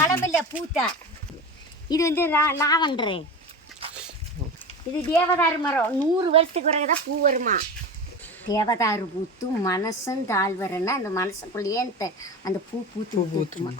பழமில்ல பூத்தா. இது வந்து லாவண்டரு. இது தேவதாரு மரம். 100 வருஷத்துக்கு பிறகுதான் பூ வருமா. தேவதாரு பூத்து மனசும் தாழ்வரன்னா அந்த மனசுக்குள்ளேயே அந்த பூ பூத்துமா.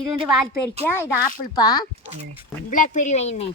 இது வந்து வால்பேரிக்கா. இது ஆப்பிள்ப்பா. Blackberry wine.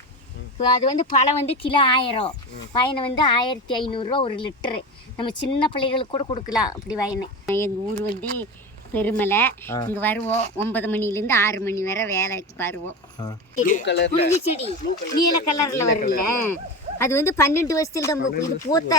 அது வந்து பழம் வந்து கிலோ 1000. வயனை வந்து 1500 ரூபா 1 லிட்டரு. நம்ம சின்ன பிள்ளைகளுக்கு கூட கொடுக்கலாம் அப்படி வயனை. எங்கள் ஊர் வந்து பெருமலை. இங்கே வருவோம் 9 மணிலேருந்து 6 மணி வரை வேலைக்கு வருவோம். புளிஞ்சி செடி நீல கலரில் வரும்ல, அது வந்து 12 வருஷத்துல தான் இது பூத்த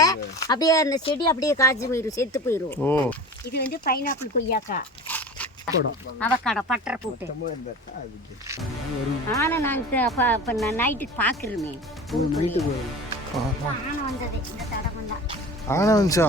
அப்படியே அந்த செடி அப்படியே காய்ச்சி போயிடும், செத்து போயிடும். இது வந்து பைனாப்பிள் கொய்யாக்கா, அவக்காடோ, பட்டரை போட்டு. ஆனா நாங்கள் நான் நைட்டுக்கு பார்க்குறோமே ஆனை வந்தது இந்த தடவை தான். ஆனை வந்துச்சா?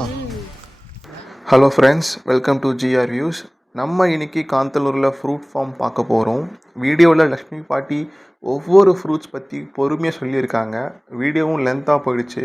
Hello friends, welcome to GR views. நம்ம இன்னைக்கு காந்தலூரில் ஃப்ரூட் ஃபார்ம் பார்க்க போகிறோம். வீடியோவில் லக்ஷ்மி பாட்டி ஒவ்வொரு ஃப்ரூட்ஸ் பற்றி பொறுமையாக சொல்லியிருக்காங்க. வீடியோவும் லென்த்தாக போயிடுச்சு.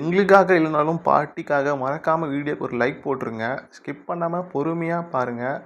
எங்களுக்காக இல்லைனாலும் பாட்டிக்காக மறக்காமல் வீடியோக்கு ஒரு லைக் போட்டுருங்க. ஸ்கிப் பண்ணாமல் பொறுமையாக பாருங்கள்.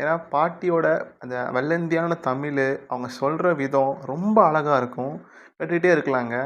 ஏன்னா பாட்டியோட அந்த வெள்ளந்தியான தமிழ், அவங்க சொல்கிற விதம் ரொம்ப அழகாக இருக்கும். கேட்டுகிட்டே இருக்கலாங்க.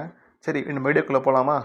சரி, இந்த வீடியோக்குள்ளே போகலாமா?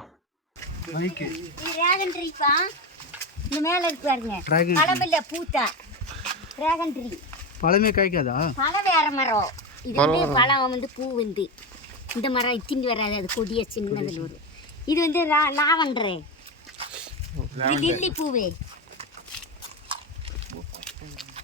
இந்த மேலே இருக்கு பாருங்க, பழமில்ல பூத்தா டிராகன் ட்ரீ. பழமே காய்க்காதா? பழம் வேற மரம். இது வந்து பழம் வந்து பூ வந்து இந்த மரம் இத்திண்டி வராது, அது கொடிய சின்னதில் வரும். இது வந்து லாவண்டரு. இது லில்லி பூவே.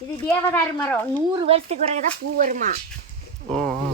இது தேவதாரு மரம். 100 வருஷத்துக்கு பிறகுதான் பூ வருமா.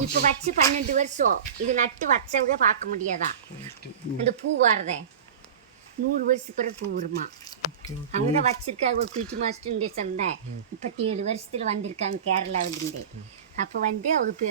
இப்போ வச்சு 12 வருஷம். இது நட்டு வச்சவங்க பார்க்க முடியாதா அந்த பூ வரத. 100 வருஷத்துக்கு பிறகு பூ வருமா. அங்கதான் வச்சிருக்காங்க ஒரு குயிட்டி மாஸ்டர் சந்தை. 37 வருஷத்துல வந்திருக்காங்க கேரளாவிலிருந்து. அப்போ வந்து அவருக்கு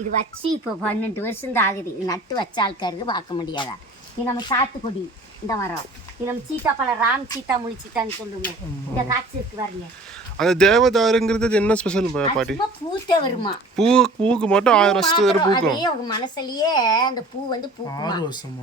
இது வச்சு இப்போ 12 வருஷம் தான் ஆகுது. இது நட்டு வச்ச ஆள்காருக்கு பார்க்க முடியாதா. இது நம்ம சாத்துக்குடி இந்த மரம். இது நம்ம சீத்தாப்பழம், ராம் சீத்தா, முழி சீத்தான்னு சொல்லுவோம். இந்த காய்ச்சி இருக்கு பாருங்க. அந்த தேவதாருங்கிறது என்ன ஸ்பெஷல் பாட்டி? பூத்த வருமா. பூக்கு மட்டும் 1000 வருஷத்துக்கு வரை பூக்கும். அதே உங்க மனசுலயே அந்த பூ வந்து பூக்குமா. 100 வருஷம்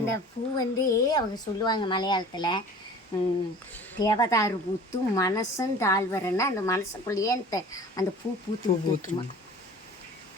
அந்த பூ வந்து அவங்க சொல்லுவாங்க மலையாளத்துல, தேவதாரு பூத்து மனசும் தாழ்வரன்னா அந்த மனசுக்குள்ளேயே அந்த பூ பூத்துமா.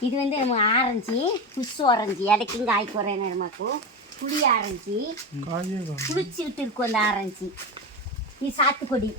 இது வந்து நம்ம ஆரஞ்சு, புஷ் ஆரஞ்சு, இடைக்கும் காய்க்கு வர நேரமாக்கும். புளி ஆரஞ்சு புளிச்சுக்கிட்டு இருக்கும் அந்த ஆரஞ்சு. இது சாத்துக்கொடி.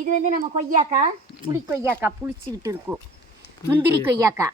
இது வந்து நம்ம கொய்யாக்கா, புளி கொய்யாக்கா புளிச்சுக்கிட்டு இருக்கும். முந்திரி கொய்யாக்கா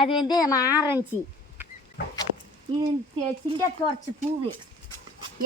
அது வந்து நம்ம ஆரஞ்சு. இது சிங்கத்தோர்ச்சி பூவு,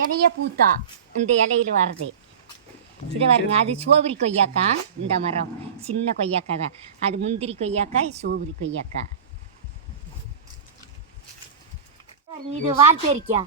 இலைய பூத்தா இந்த இலையில் வர்றது. இதை வருங்க, அது சோவரி கொய்யாக்கா. இந்த மரம் சின்ன கொய்யாக்கா தான். அது முந்திரி கொய்யாக்கா, இது சோவரி கொய்யாக்கா. இது வால்பேரிக்கா.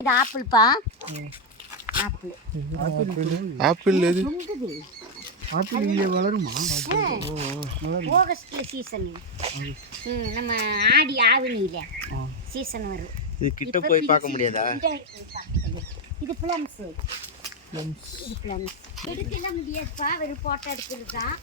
இது ஆப்பிள்ப்பா. ஆப்பிள் ஆப்பிள் எது? ஆப்பிள் இங்கே வளருமா? ஆகஸ்ட்ல சீசன். நம்ம ஆடி ஆவணியில சீசன் வரும். இது கிட்ட போய் பார்க்க முடியாதா? இது பிளம்ஸ். இது பிளம்ஸ் எடுக்கலாம் முடியாதுப்பா, வெறும் போட்டோ எடுக்கிறது தான்.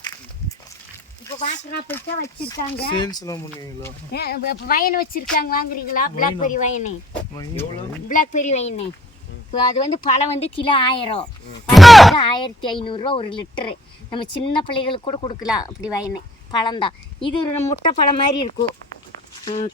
இப்போ வாசனா போயிட்டா வச்சிருக்காங்க. சேல்ஸ்லாம் பண்ணுவீங்களா? வயன் வச்சிருக்காங்க, வாங்குறீங்களா? பிளாக்பெரி வயனு. பிளாக்பெரி வயனு. அது வந்து பழம் வந்து கிலோ 1000. 1500 ரூபா 1 லிட்டரு. நம்ம சின்ன பிள்ளைகளுக்கு கூட கொடுக்கலாம் அப்படி வயனு. பழம்தான் இது. ஒரு முட்டை பழம் மாதிரி இருக்கும்.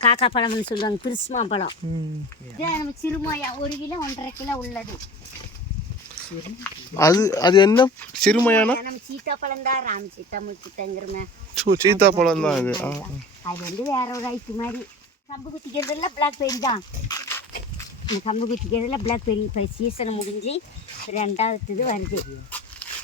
காக்கா பழம்னு சொல்லுவாங்க, பிரிஸ்மா பழம். இது நம்ம சிறுமாயா 1 கிலோ 1.5 கிலோ உள்ளது. அது என்ன சிறுமையான? நம்ம சீத்தாப்பழம் தான், ராம் சீத்தா, முழி சீத்தாங்கிறமே. சீத்தாப்பழம் தான் அது. அது வந்து வேற ஒரு ஐட்டு மாதிரி. கம்பு குத்திக்கிறதுல பிளாக்பெரி தான். இந்த கம்பு குத்திக்கிறதுல பிளாக்பெரி இப்போ சீசனை முடிஞ்சு 2வது வருது.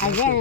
அதுதான்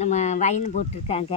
நம்ம வயன் போட்டிருக்காங்க.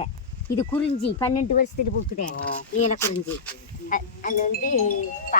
இது குறிஞ்சி 12 வருஷத்துக்கு பூக்குதேன், நீல குறிஞ்சி. அது வந்து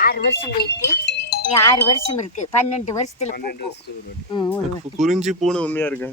6 வருஷம் போயிட்டு 6 வருஷம் இருக்கு. 12 வருஷத்துல குறிஞ்சி பூன்னு உண்மையா இருக்கு.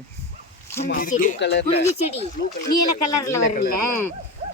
குறிஞ்சி செடி நீல கலர்ல வரும்ல,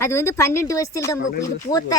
அது வந்து 12 வருஷத்துல தான் பூக்கும். இது பூத்த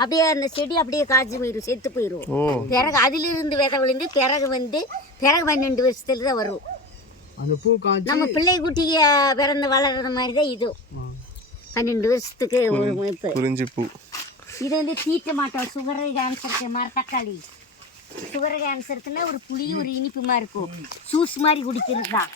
அப்படியே அந்த செடி அப்படியே காய்ச்சி போயிடும், செத்து போயிடும். பிறகு அதுல இருந்து விதை விழுந்து பிறகு 12 வருஷத்துல தான் வரும். நம்ம பிள்ளை குட்டிக்கு பிறந்து வளர்ற மாதிரி தான் இது. 12 வருஷத்துக்கு குறிஞ்சி பூ. இது வந்து தீட்ட மாட்டோம், சுகர் கேன்சருக்கு மாதிரி. தக்காளி சுகர் கேன்சருக்குன்னா ஒரு புளி ஒரு இனிப்புமா இருக்கும், ஜூஸ் மாதிரி குடிக்கிறது தான்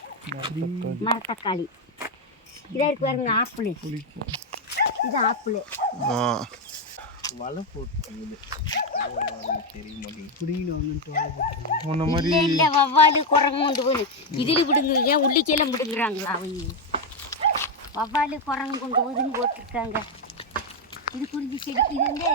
மரத்தக்காளி. இதாக இருக்கு பாருங்க ஆப்பிள், இது ஆப்பிள். வலை போட்டு இல்லை இல்லை வவ்வாலு குரங்கு கொண்டு போய் இதில் விடுங்க, உள்ளிக்கெல்லாம் விடுங்குறாங்களா அவங்க? வவ்வாலு குரங்கு கொண்டு போதுன்னு போட்டிருக்காங்க. இது குறிஞ்சி செடி. இது வந்து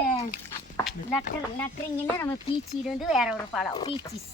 நட்டுறீங்கன்னா நம்ம பீச்சி. இது வந்து வேற ஒரு பழம் பீச்சிஸ்.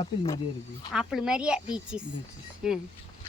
ஆப்பிள் மாதிரியே இருக்குது. ஆப்பிள் மாதிரியே பீச்சிஸ்.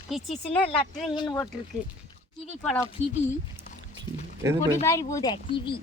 பீச்சிஸ்ன்னு நட்டுறீங்கன்னு போட்டிருக்கு. கிவி பழம், கிவி கொடி மாதிரி போதே கிவி.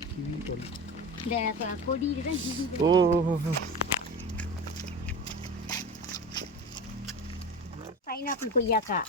இந்த கொடியில தான் கிவி. பைனாப்பிள் கொய்யாக்கா.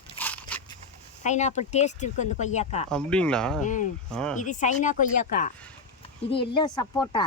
பைனாப்பிள் டேஸ்ட் இருக்கும் இந்த கொய்யாக்கா. அப்படிங்களா? இது சைனா கொய்யாக்கா. இது எல்லோ சப்போட்டா.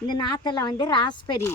இந்த நாத்தெல்லாம் வந்து ராஸ்பெரி,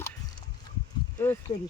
ரோஸ்பெரி.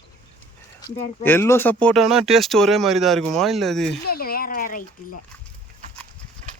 இந்த இருக்கு எல்லோ சப்போட்டானா டேஸ்ட் ஒரே மாதிரி தான் இருக்குமா இல்லை அது? இல்லை இல்லை வேற வேற ஐட்டம் இல்லை.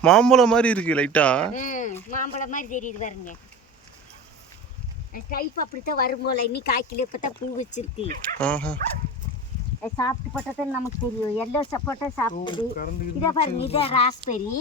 மாம்பழம் மாதிரி இருக்கு லைட்டா. மாம்பழம் மாதிரி தெரியுது பாருங்க. டைப் அப்படித்தான் வரும் போல. இன்னி காய்க்கல, இப்போ தான் பூ வச்சிருக்கு. சாப்பிட்டு போட்டதான் நமக்கு தெரியும். எல்லோ சப்போட்டா சாப்பிடுது. இதை பாருங்க, இதை ராஸ்பெரி.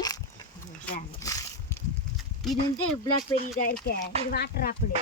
இது வந்து பிளாக்பெரி. இதாக இருக்க இது வாட்டர் ஆப்பிள்.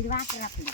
இது வாட்டர் ஆப்பிள்.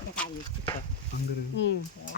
இந்த காய் வச்சுருக்கேன்.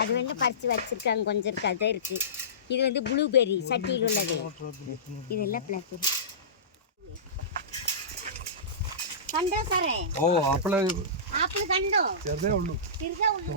அது வந்து பறித்து வச்சிருக்காங்க, கொஞ்சம் இருக்கு, அதுதான் இருக்கு. இது வந்து ப்ளூபெர்ரி சட்டியில் உள்ளது. இதெல்லாம் பிளாக்பெரி. கண்டோ சாரே? ஓ ஆப்பிள் ஆப்பிள் கண்டோ ചെറുതേ ഉള്ളൂ.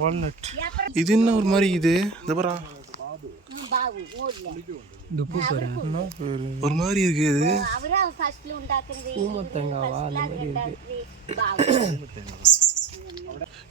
வால்நட். இது என்ன ஒரு மாதிரி இது? இந்த பாரா பாவு ஓடல. துப்பு போறேன். ஒரு மாதிரி இருக்கு இது. அவரா ஃபர்ஸ்ட்ல உண்டாக்குறது ஊமத்தங்காவா அந்த மாதிரி இருக்கு. பாவு.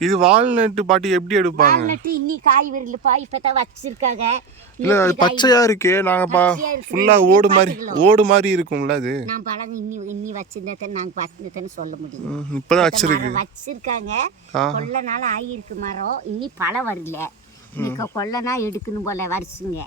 இது வால்நட் பாட்டி எப்படி எடுப்பாங்க? வால்நட் இன்னி காய் வரலப்பா, இப்பதான் வச்சிருக்காங்க. இல்ல அது பச்சையா இருக்கு. நாங்க ஃபுல்லா ஓடு மாதிரி இருக்கும்ல அது. நான் பழம் இன்னி வச்சிருந்தேன், நாங்க பத்தினதுன்னு சொல்ல முடியும். இப்பதான் வச்சிருக்காங்க. கொள்ள நாள் ஆகியிருக்கு மரம். இன்னி பழம் வரல. இன்னைக்கு கொள்ளனா எடுக்கணும் போல வருஷங்க.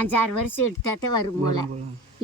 5-6 வருஷம் எடுத்தாதான் வரும் போல.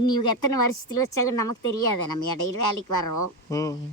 இன்னி எத்தனை வருஷத்துல வச்சாங்க நமக்கு தெரியாத. நம்ம இடையில வேலைக்கு வரோம்,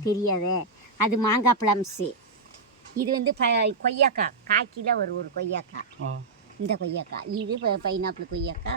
தெரியாத. அது மாங்காய் பிளம்ஸு. இது வந்து கொய்யாக்கா. காய்க்கில ஒரு கொய்யாக்கா. இந்த கொய்யாக்கா. இது பைனாப்பிள் கொய்யாக்கா.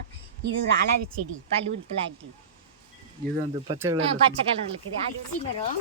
இது ஒரு அழகு செடி, பலூன் பிளான்ட். இது அந்த பச்சை கலர் இருக்குது. அரிசி மரம்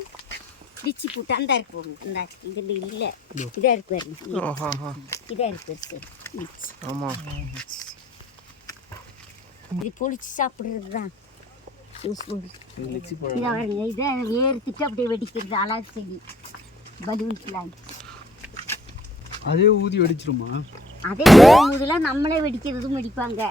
லிச்சி பூட்டு அந்த இருக்கு. அந்த இது இல்லை, இதாக இருக்கு பாருங்க. இதாக இருக்கு சார் லிச்சி. இது பொழிச்சு சாப்பிட்றது தான். இதை பாருங்க, இதை ஏறுத்துட்டு அப்படியே வெடிக்கிறது. அழகு செடி, பலூன் பிளான்ட். அதே ஊதி வெடிச்சிருமா? அதே ஊதிலாம் நம்மளே வெடிக்கிறதும் வெடிப்பாங்க.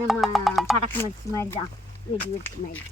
நம்ம படக்கு மடிச்சு மாதிரி தான், வெடிச்சு மாதிரி.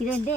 இது வந்து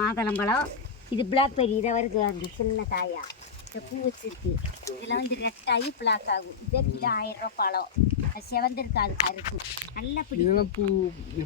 மாதுளம்பழம். இது பிளாக்பெரி. இதை வருது அந்த சின்ன காயா. இந்த பூ வச்சிருக்கு. இதெல்லாம் வந்து ரெட்டாகி பிளாக் ஆகும். இதே கிலோ 1000 ரூபா பழம். அது செவந்திருக்காது, கருப்பு. நல்லா பிடிக்கும்.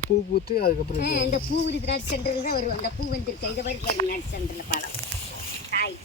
பூ பூத்து அதுக்கப்புறம் இந்த பூ இருக்கு நட் சென்டரில் தான் வரும். அந்த பூ வந்துருக்கு. இதை வரைக்கும் நட் சென்டரில் பழம் காய்.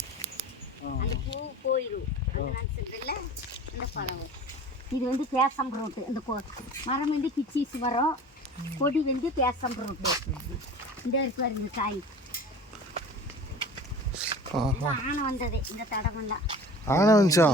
அந்த பூ போயிடும். அந்த நட் சென்டரில் அந்த பழம் வரும். இது வந்து பேசம் ரோட்டு. இந்த மரம் வந்து கிச்சீஸ் மரம். கொடி வந்து பேசம் ரோட்டு. இந்த இருக்கு வருங்க காய். ஆனை வந்தது. இந்த தடமெல்லாம் ஆனை வந்துச்சா?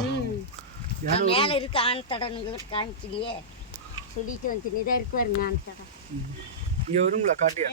மேலே இருக்கு ஆண் தடனுங்க காமிச்சிலையே சொல்லிட்டு வந்து. இதாக இருக்கு வருங்க ஆண் தடம். இங்கே வருங்களா காட்டியா?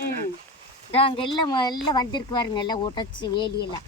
அங்கே எல்லாம் வந்திருக்கு பாருங்க, எல்லாம் உடச்சி வேலியெல்லாம்.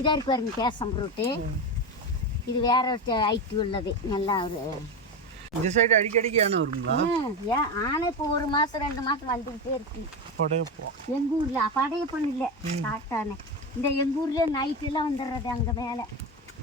இதாக இருக்கு பாருங்க பேசம் ரோட்டு. இது வேற ஒரு ஐட்டு உள்ளது. நல்லா ஒரு இந்த சைடு அடிக்கடிக்கு ஆனை வருங்களா? ஏன் ஆனை இப்போ 1 மாதம் 2 மாதம் வந்துக்கிட்டே இருக்கு. எங்கள் ஊரில் படையப்பன் இல்லை, காட்டானை. இந்த எங்கள் ஊரில் நைட்டெல்லாம் வந்துடுறது அங்கே மேலே.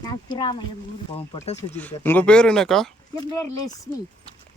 நான் கிராமம் எங்கள் ஊர். பட்டாசு வச்சுருக்கேன். உங்கள் பேர் என்னக்கா? என் பேர் லட்சுமி.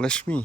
லட்சுமி.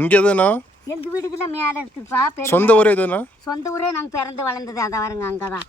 இங்கே எதுனா? எங்கள் வீடுக்கெல்லாம் மேலே இருக்குப்பா. சொந்த ஊரே எதுனா? சொந்த ஊரே நாங்கள் பிறந்து வளர்ந்தது அதான் வருங்க. அங்கே தான்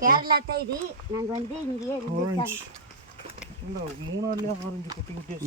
கேரளா தான் இது. நாங்கள் வந்து இங்கேயே இருந்துருக்காங்க.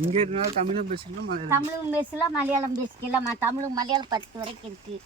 இங்கே இருந்தாலும் தமிழும் பேசலாம், தமிழும் பேசலாம், மலையாளம் பேசிக்கலாம். தமிழும் மலையாளம் 10 வரைக்கும் இருக்கு.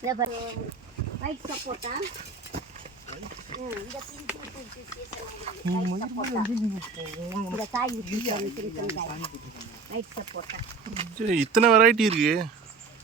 இதை ஒயிட் சப்போட்டா. இந்த காய் ஒயிட் சப்போட்டா. இத்தனை வெரைட்டி இருக்கு.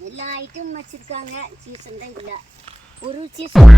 எல்லா ஐட்டமும் வச்சிருக்காங்க. சீசன் தான் இல்லை, ஒரு சீசன்.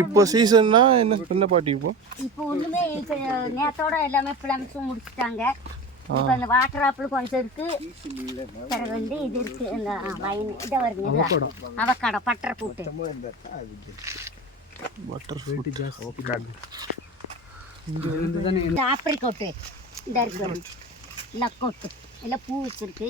இப்போ சீசன்னா என்ன பாட்டி இப்போ இப்போ ஒன்றுமே இப்போ நேரத்தோட எல்லாமே பிளம்ஸும் முடிச்சுட்டாங்க. இப்போ அந்த வாட்டர் ஆப்பிள் கொஞ்சம் இருக்கு. பிறகு வந்து இது இருக்கு இந்த வயன் இதை வருங்க அவக்காடோ பட்டரை கூட்டு இந்த ஆப்ரிக்கோட்டு இந்த இருக்கு லக்கோட்டு எல்லாம் பூ வச்சிருக்கு.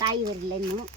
காய் வரல இன்னும்.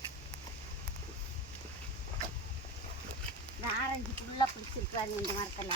இந்த ஆரஞ்சு ஃபுல்லாக பிடிச்சிருக்காரு இந்த மரத்தில்.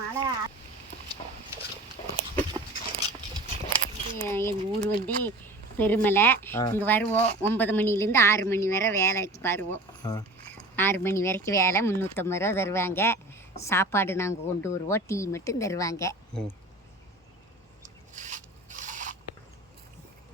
மழை எங்கள் ஊர் வந்து பெருமலை. இங்கே வருவோம் 9 மணிலேருந்து 6 மணி வரை வேலைக்கு வருவோம். 6 மணி வரைக்கும் வேலை 350 ரூபா தருவாங்க. சாப்பாடு நாங்கள் கொண்டு வருவோம். டீ மட்டும் தருவாங்க.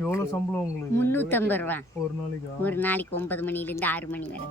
எவ்வளோ சம்பளம் உங்களுக்கு? 350 ரூபா ஒரு நாளைக்கு. ஒரு நாளைக்கு 9 மணிலேருந்து 6 மணி வரை.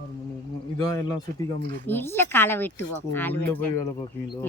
இதான் எல்லாம் சுற்றி காமிக்கிறது இல்லை களை வெட்டுவோம். உள்ள போய் வேலை பார்ப்பீங்களோ?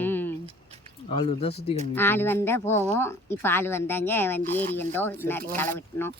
ஆள் வந்தால் சுற்றி காமி ஆள் வந்தால் போவோம். இப்போ ஆள் வந்தாங்க. வந்து ஏறி வந்தோம். நிறைய களை வெட்டினோம்.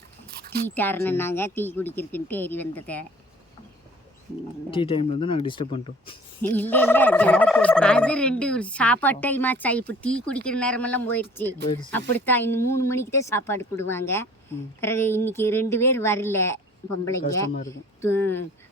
டீ தரணுன்னாங்க. டீ குடிக்கிறதுன்ட்டு ஏறி வந்தது. டீ டைமில் வந்து நாங்கள் டிஸ்டர்ப் பண்ணிட்டோம். இல்லை இல்லை அது 2 சாப்பாடு டைம் ஆச்சா. இப்போ டீ குடிக்கிற நேரமெல்லாம் போயிடுச்சு. அப்படித்தான் இன்னும் 3 மணிக்கு தான் சாப்பாடு கொடுவாங்க. பிறகு இன்னைக்கு 2 பேர் வரல பொம்பளைங்க.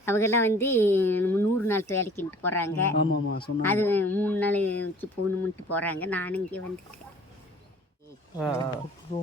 அவங்கெல்லாம் வந்து 100 நாள் வேலைக்குன்ட்டு போகிறாங்க. அது 3 நாளைக்கு போகணும்ட்டு போகிறாங்க. நானும் இங்கே வந்துட்டேன்.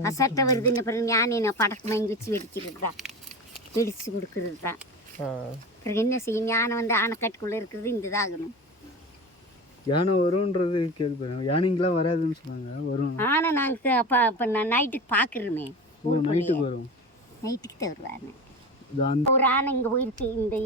அசட்டை வருதுன்னு பிறகு நான் படக்கு வாங்கி வச்சு வெடிக்கிறது தான். வெடிச்சு கொடுக்கறது தான். பிறகு என்ன செய்யும்? யானை வந்து ஆனைக்காட்டுக்குள்ளே இருக்கிறது இந்த இதாகணும். யானை வரும்ன்றது கேள்விப்பேன். யானைங்களாம் வராதுன்னு சொன்னாங்க. வரும். ஆனை நாங்கள் அப்போ நான் நைட்டுக்கு பார்க்குறோமே. நைட்டுக்கு வரும். நைட்டுக்கு தான் வருவாங்க. அந்த ஒரு ஆனை இங்கே போயிருக்கு. இந்த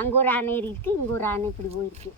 அங்கே ஒரு ஆனை ஏறி இருக்கு. இங்கே ஒரு ஆனை இப்படி போயிருக்கு.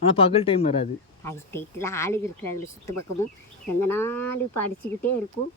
ஆனால் பகல் டைம் வராது. அது ஸ்டேட்டில் ஆளுக இருக்கிறாங்க. சுற்று பக்கமும் எந்த நாள் இப்போ அடிச்சுக்கிட்டே இருக்கும்.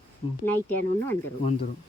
நைட் ஆனோன்னு வந்துடும்.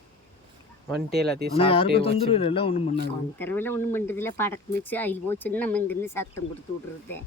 வந்துட்டு எல்லாத்தையும் யாருக்கும் தொந்தரவு இல்லை. ஒன்றும் பண்ணாது. தெருவில் ஒன்றும் பண்ணுறதில்ல. படக்கு மிச்சு அதில் போச்சுன்னு நம்ம இங்கேருந்து சத்தம் கொடுத்து விட்றது.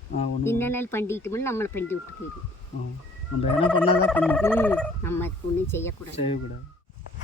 இன்ன நாள் பண்ணிட்டோம்னு நம்மளை பண்ணி விட்டு போயிடும். நம்ம என்ன பண்ணாதான் பண்ணுவோம். நம்ம அதுக்கு ஒன்றும் செய்யக்கூடாது.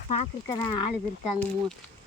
பார்க்குறதான் ஆளுங்க இருக்காங்க.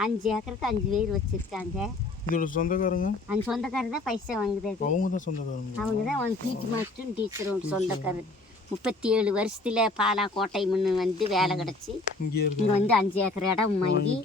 5 ஏக்கருக்கு 5 பேர் வச்சுருக்காங்க. இதோட சொந்தக்காரங்க? அந்த சொந்தக்காரர் தான் பைசா வாங்குறது. அவங்க தான் சொந்தக்காரங்க. அவங்க தான் பிடி மாஸ்டரும் டீச்சரும் சொந்தக்காரர். 37 வருஷத்தில் பாலாக்கோட்டை முன்னு வந்து வேலை கிடச்சி இங்கே வந்து 5 ஏக்கர் இடம் வாங்கி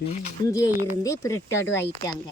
இங்கேயே இருந்து இப்போ ரிட்டார்டும் ஆகிட்டாங்க.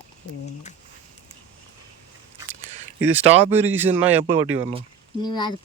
இது ஸ்ட்ராபெரி சீசன்னா எப்போ வாட்டி வரணும்? நீ அது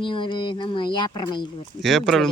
நீ ஒரு நம்ம ஏப்ரல் மயில் வரும். ஏப்ரல்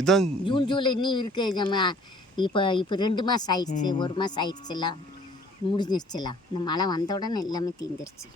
இதான் ஜூன் ஜூலை நீ இருக்கு. நம்ம இப்போ 2 மாதம் ஆயிடுச்சு. 1 மாதம் ஆயிடுச்சுலாம் முடிஞ்சிருச்சுலாம். இந்த மழை வந்த உடனே எல்லாமே தீர்ந்துருச்சு.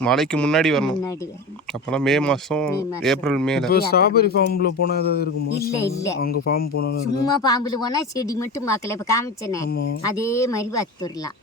மழைக்கு முன்னாடி வரணும். முன்னாடி வரணும். அப்போலாம் மே மாதம் ஏப்ரல் மேல. இப்போ ஸ்ட்ராபெரி ஃபார்ம்ல போனால் ஏதாவது இருக்குமா? இல்லை அங்கே ஃபார்ம் போனால் சும்மா பாம்பில் போனால் செடி மட்டும் பார்க்கல. இப்போ காமிச்சேனே அதே மாதிரி பார்த்து வரலாம்.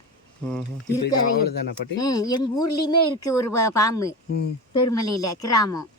எங்க ஊர்லயுமே இருக்கு ஒரு பாம்பு. பெருமலையில கிராமம்.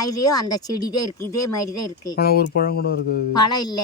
அதுலயும் அந்த செடி தான் இருக்கு. இதே மாதிரி தான் இருக்கு. ஒரு பழம் கூட இருக்கு. பழம் இல்ல.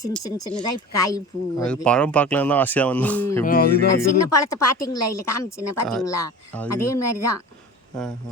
சின்னதா இப்ப காயும் பூ. பழம் பார்க்கலாம் தான் ஆசையா வந்தோம். சின்ன பழத்தை பாத்தீங்களா? இல்ல காமிச்சேன் பாத்தீங்களா? அதே மாதிரிதான்.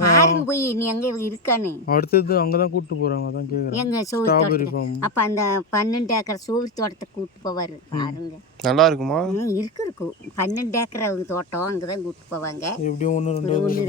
பாருங்க போய் நீ அங்க இருக்கானு. அடுத்தது அங்கதான் கூட்டு போறாங்க. அதான் கேக்குறேன். எங்க சோறு தோட்டம். அப்ப அந்த 12 ஏக்கர் சோறு தோட்டத்தை கூட்டு போவாரு. பாருங்க நல்லா இருக்குமா? இருக்கும். 12 ஏக்கர் அவங்க தோட்டம். அங்கதான் கூட்டு போவாங்க. எப்படியும் 1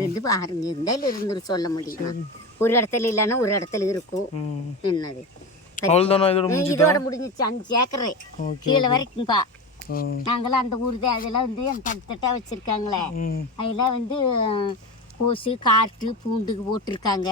2 பாருங்க இருந்தாலும் இருந்து சொல்ல முடியும். ஒரு இடத்துல இல்லைன்னா ஒரு இடத்துல இருக்கும். என்னது இதோட முடிஞ்சிச்சு. 5 ஏக்கர் கீழே வரைக்கும்பா. நாங்களாம் அந்த ஊர் தான். அதெல்லாம் வந்து தட்டா வச்சிருக்காங்களே. அதெல்லாம் வந்து கோசு காட்டு பூண்டுக்கு போட்டிருக்காங்க.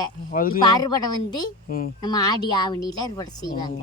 இப்போ அறுவடை வந்து நம்ம ஆடி ஆவணியில அறுவடை செய்வாங்க.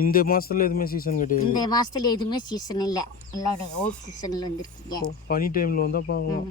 இந்த மாசத்துல எதுவுமே சீசன் கிடையாது. இந்த மாசத்துல எதுவுமே சீசன் இல்லை. எல்லாரும் ஓட் சீசன்ல வந்துருக்கீங்க. பனி டைம்ல வந்தா பாவம்.